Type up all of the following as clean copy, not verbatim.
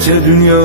Dete dünya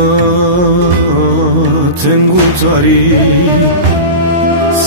tengu tari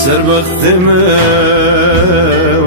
Serbaxteme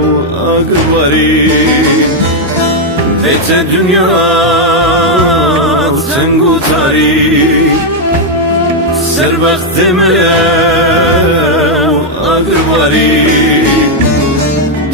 u agvari Dete dünya tengu tari Serbaxteme u agvari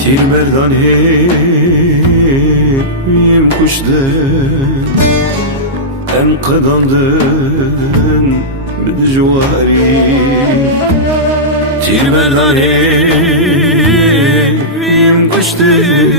Tir merdane miyim kuşde En qadamdın بدجواري تیر مرداني بیم کشتم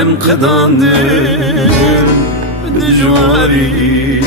ام قداندن بدجواري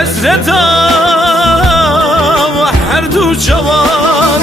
حسرتا وحرد وشوان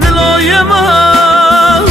دلا يمان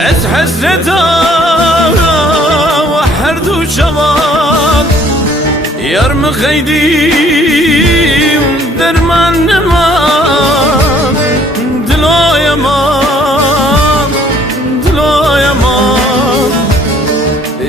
از حسرتا وحرد وشوان يرم خيدي درمان نمان دلا يمان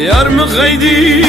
یار مخیدی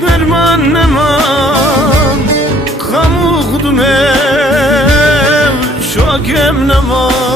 درمان نمان خمو خودمه شاکم نمان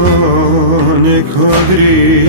volkanik hadri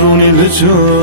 runi lçavim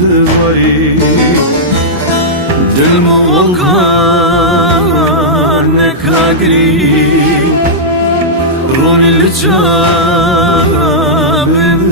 divari dil bu volkanik hadri runi lçavim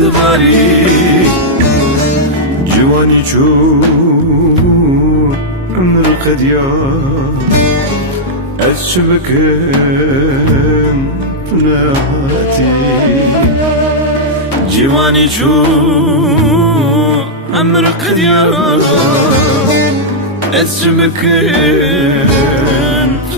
divari civani çu ömür qedya از شبكم نهاتي جواني جو أمر قديان از شبكم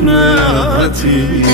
نهاتي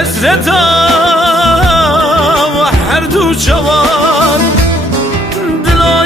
حسرتا وحرد وشوان دلا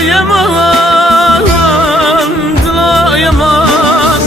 يمان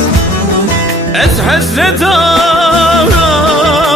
از حسرتا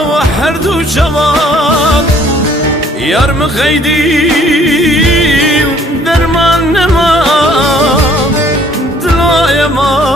وحرد وشوان يار مخيدي درمان نمان دلا يمان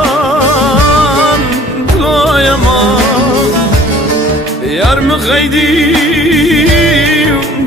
یار مخیدی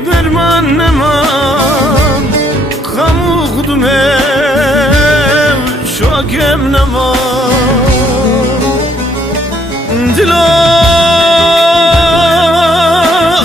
درمان نمان خمو خودمه شاکم نمان دلا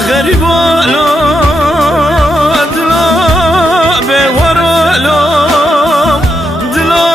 غریبالا دلا بیورالا دلا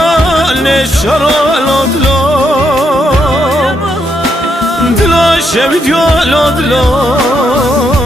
نشرالا دلا شبید یا لادلا